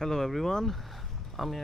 Hello everyone. আমি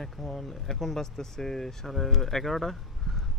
এখন বাজতেছে 11:30।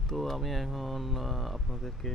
তো আমি এখন আপনাদেরকে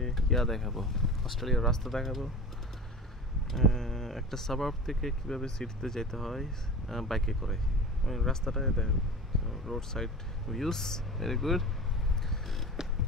দেখাবো, অস্ট্রেলিয়ার রাস্তা দেখাবো। একটা সাবার্ব থেকে কীভাবে সিটিতে যেতে হয় বাইকে করে। আমি রাস্তাটা দেখাবো। Road side views very good.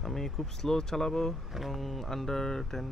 আমি খুব স্লো চালাবো এবং আন্ডার 10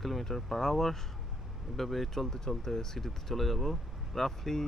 কিলোমিটার পার আওয়ার এভাবে চলতে চলতে সিটিতে চলে যাব। রাফলি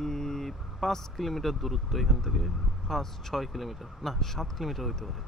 5 কিলোমিটার দূরত্ব এখান থেকে, 5-6 কিলোমিটার, না 7 কিলোমিটার হইতে পারে।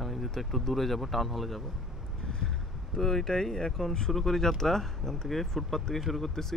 আমি যেহেতু একটু দূরে যাব, টাউন হলে যাব। তো এটাই, এখন শুরু করি যাত্রা। এখান থেকে ফুটপাথ থেকে শুরু করতেছি।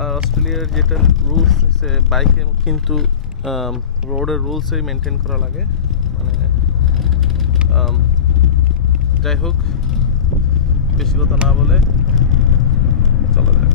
আর অস্ট্রেলিয়ার যেটা রুলস আছে, বাইকে কিন্তু রোডের রুলসই মেনটেন করা লাগে। মানে যাই হোক, বেশি কথা না বলে চলা যাক।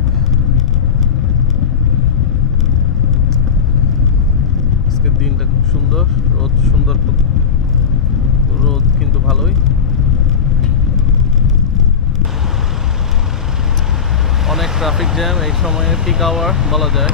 আজকের দিনটা খুব সুন্দর, রোদ কিন্তু ভালোই। অনেক ট্রাফিক জ্যাম এই সময়ে, পিক আওয়ার বলা যায়।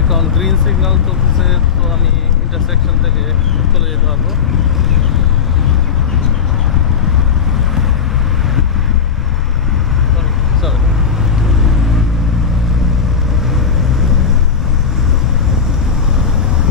এখন গ্রিন সিগন্যাল চলতেছে, তো আমি ইন্টারসেকশন থেকে চলে যেতে পারবো।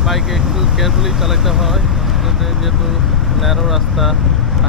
বাইকে একটু কেয়ারফুলি চালাতে হয়, যেহেতু ন্যারো রাস্তা,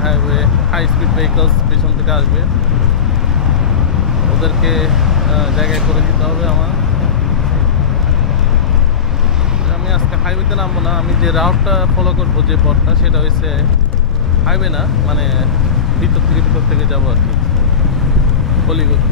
হাইওয়ে, হাই স্পিড ভেহিকলস পেছন থেকে আসবে, ওদেরকে জায়গায় করে দিতে হবে আমার। আমি আজকে হাইওয়েতে নামবো না, আমি যে রাউটটা ফলো করবো, যে পথটা, সেটা হচ্ছে হাইওয়ে না, মানে ভিতর থেকে যাবো আর কি, হলিউড।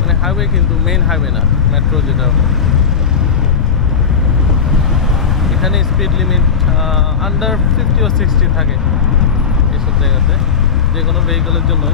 মানে হাইওয়ে কিন্তু মেইন হাইওয়ে না, মেট্রো যেটা। এখানে স্পিড লিমিট আন্ডার 50 or 60 থাকে এসব জায়গাতে, যে কোনো ভেহিকলের জন্য।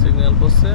সিগন্যাল করছে,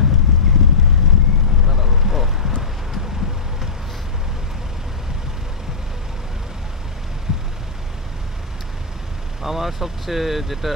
আমার সবচেয়ে যেটা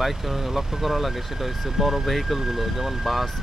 বাইক লক্ষ্য করা লাগে, সেটা হচ্ছে বড় ভেহিকলগুলো, যেমন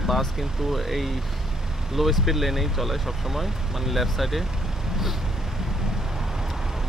বাস কিন্তু এই লো স্পিড লেনেই চলে সবসময়, মানে লেফট সাইডে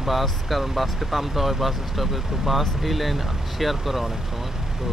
বাস, কারণ বাসকে থামতে হয় বাস স্টপে। তো বাস এই লাইন শেয়ার করে অনেক সময়, তো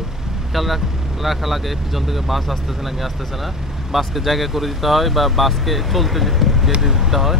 খেয়াল রাখা লাগে পিছন থেকে বাস আসতেছে নাকি আসতেছে না। বাসকে জায়গা করে দিতে হয় বা বাসকে চলতে যেতে দিতে হয়,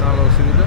তাহলে অসুবিধা।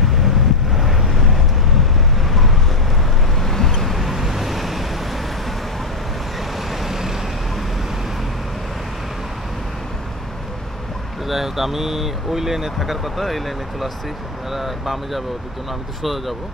যাই হোক, আমি ওই লাইনে থাকার কথা, এই লাইনে চলে আসছি। যারা বামে যাবে ওদের জন্য, আমি তো সোজা যাবো।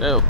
যাই হোক,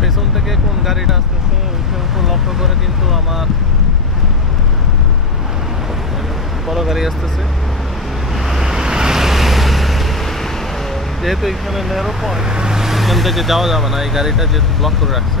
পেছন থেকে কোন গাড়িটা আসতেছে ওইটার উপর লক্ষ্য করে কিন্তু আমার বড় গাড়ি আসতেছে। যেহেতু এখানে ন্যারো পয়েন্ট, এখান থেকে যাওয়া যাবে না, এই গাড়িটা যেহেতু ব্লক করে রাখছে।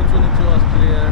উঁচু নিচু অস্ট্রেলিয়ার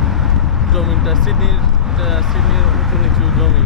জমিনটা, সিডনির উঁচু নিচু জমি।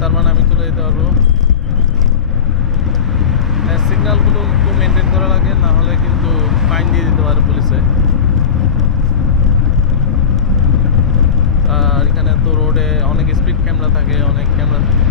তার মানে আমি চলে যেতে পারবো। সিগন্যালগুলো একটু মেনটেন করা লাগে, না হলে কিন্তু ফাইন দিয়ে দিতে পারে পুলিশে। আর এখানে তো রোডে অনেক স্পিড ক্যামেরা থাকে, অনেক ক্যামেরা থাকে।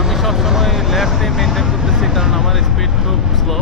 আমি সবসময় লেফটে মেনটেন করতেছি, কারণ আমার স্পিড খুব স্লো,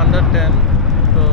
আন্ডার 10। তো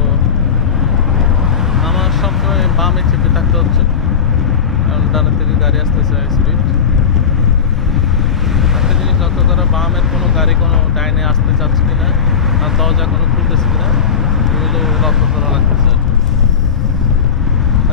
আমার সবসময় বামে চেপে থাকতে হচ্ছে, কারণ ডানের থেকে গাড়ি আসতেছে স্পিড। একটা জিনিস লক্ষ্য করা, বামের কোনো গাড়ি কোনো ডাইনে আসতে চাচ্ছে কিনা, আর দরজা কোনো খুলতেছে কিনা, এগুলো লক্ষ্য করা লাগতেছে।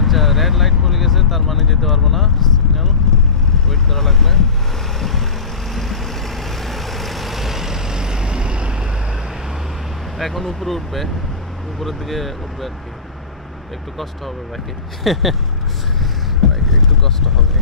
আচ্ছা, রেড লাইট পড়ে গেছে, তার মানে যেতে পারবো না, সিগন্যাল ওয়েট করা লাগবে। এখন উপরে উঠবে, উপরের দিকে উঠবে আর কি, একটু কষ্ট হবে বাইকে। বাইকে একটু কষ্ট হবে,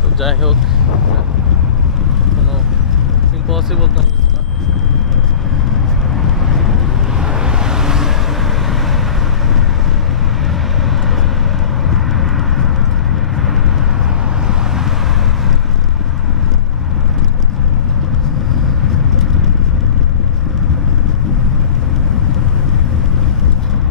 তো যাই হোক, কোনো ইম্পসিবল তো না।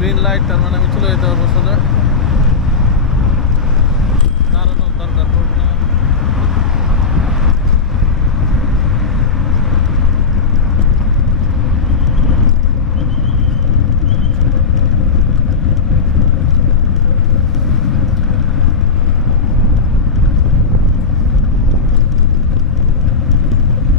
গ্রিন লাইট, তার মানে আমি চলে যেতে পারবো সোজা, দাঁড়ানোর দরকার পড়বে না।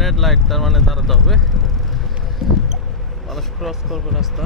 রেড লাইট, তার মানে দাঁড়াতে হবে, মানুষ ক্রস করবে রাস্তা।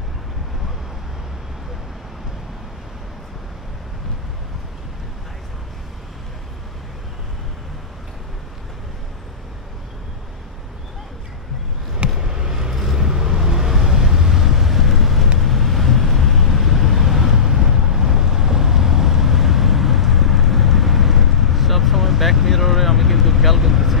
সবসময় ব্যাক মিররে আমি কিন্তু খেয়াল করতেছি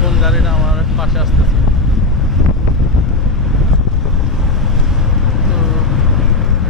কোন গাড়িটা আমার পাশে আসতেছে। তো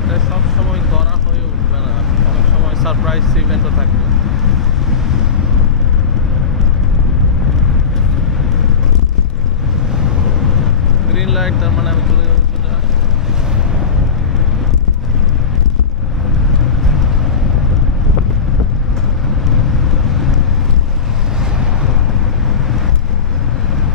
এটা সবসময় করা হয়ে উঠবে না, অনেক সময় সারপ্রাইজ ইভেন্টও থাকবে। গ্রিন লাইট, তার মানে আমি চলে যাবো সোজা।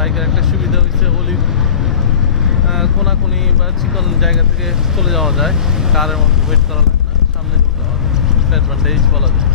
বাইকের একটা সুবিধা হয়েছে, অলিভ কোনাকুনি বা চিকন জায়গা থেকে চলে যাওয়া যায়, কারের মধ্যে ওয়েট করা লাগে না, সামনে চলে যাওয়া যায়, অ্যাডভান্টেজ বলা যায়।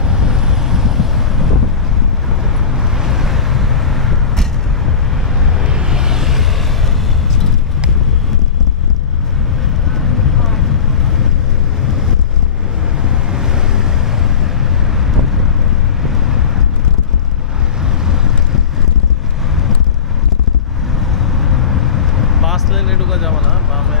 লেনে ঢুকা যাবো না, বামে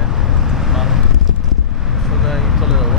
সোজাই চলে যাবো।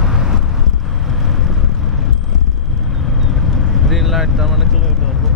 গ্রিন লাইট, তার মানে চলে যেতে পারবো।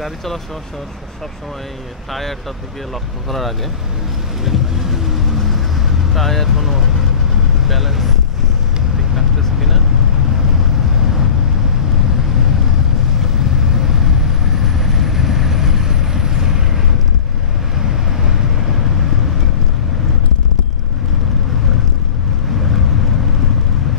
গাড়ি চলার সবসময় টায়ারটার দিকে লক্ষ্য করার আগে টায়ার কোনো ব্যালেন্স ঠিক থাকতেছে কিনা।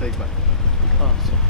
Take back. Awesome.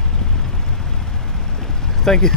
Thank you.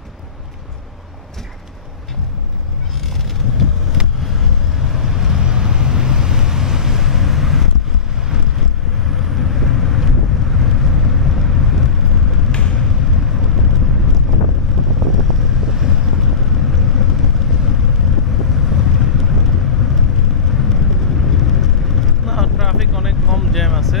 Traffic অনেক কম জ্যাম আছে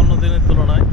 অন্য দিনের তুলনায়।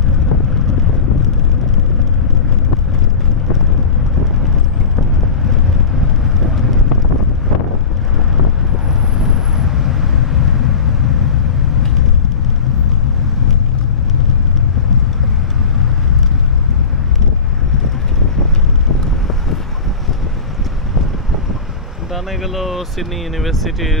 ডানে গেল সিডনি ইউনিভার্সিটির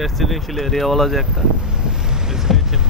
রেসিডেন্সিয়াল এরিয়াওয়ালা যে একটা রেসিডেন্সিয়াল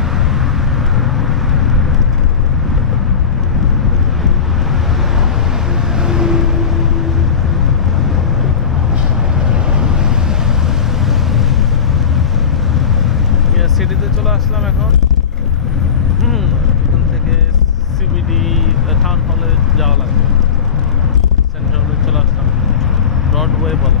বলে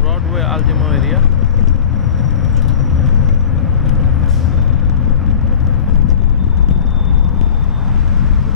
ব্রডওয়ে আলটিমো এরিয়া।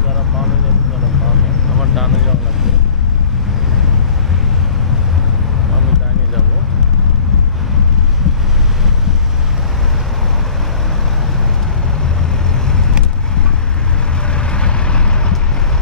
যারা বামে যাবে তারা বামে, আমার ডানে যাওয়া লাগবে, আমি ডাইনে যাব।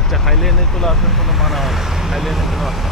আচ্ছা, হাইলেনে চলে আসার কোনো মানা হয় না, হাইলেনে কোনো আসা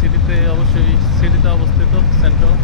সিটিতে, অবশ্যই সিটিতে অবস্থিত সেন্ট্রাল।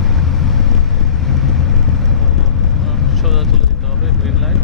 সোজা চলে যেতে হবে, গ্রিন লাইট,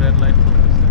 রেড লাইট চলতেছে,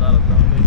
দাঁড়াতে হবে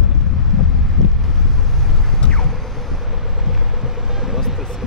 বসতেছে।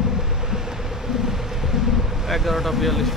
11:42।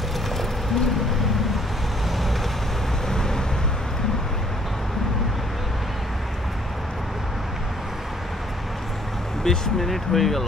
বিশ মিনিট হয়ে গেল,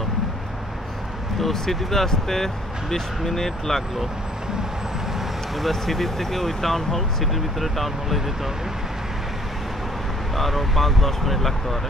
তো সিটিতে আসতে 20 মিনিট লাগলো। এবার সিটির থেকে ওই টাউন হল, সিটির ভিতরে টাউন হলে যেতে হবে, আরও 5-10 মিনিট লাগতে পারে।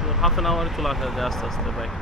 তো হাফ অ্যান আওয়ারে চলে আসা যায় আস্তে আস্তে বাইক,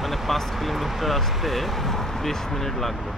মানে 5 কিলোমিটার আসতে 20 মিনিট লাগলো।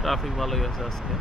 ট্রাফিক ভালোই আছে আজকে।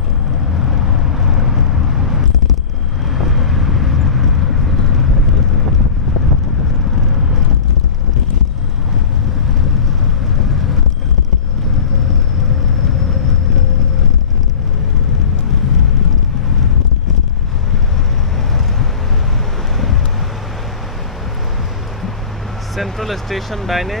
সেন্ট্রাল স্টেশন ডাইনে,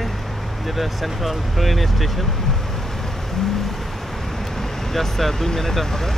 যেটা সেন্ট্রাল ট্রেন স্টেশন, জাস্ট 2 মিনিটের হবে,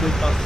2-5।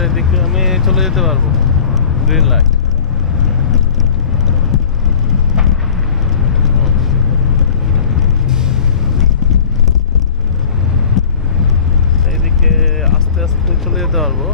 এদিকে আমি চলে যেতে পারবো গ্রিন লাইট। এইদিকে আস্তে আস্তে চলে যেতে পারবো,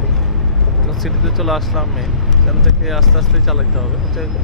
সিটিতে চলে আসলাম আমি, এখান থেকে আস্তে আস্তে চালাতে হবে,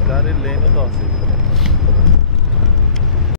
গাড়ির লেনও তো আছে।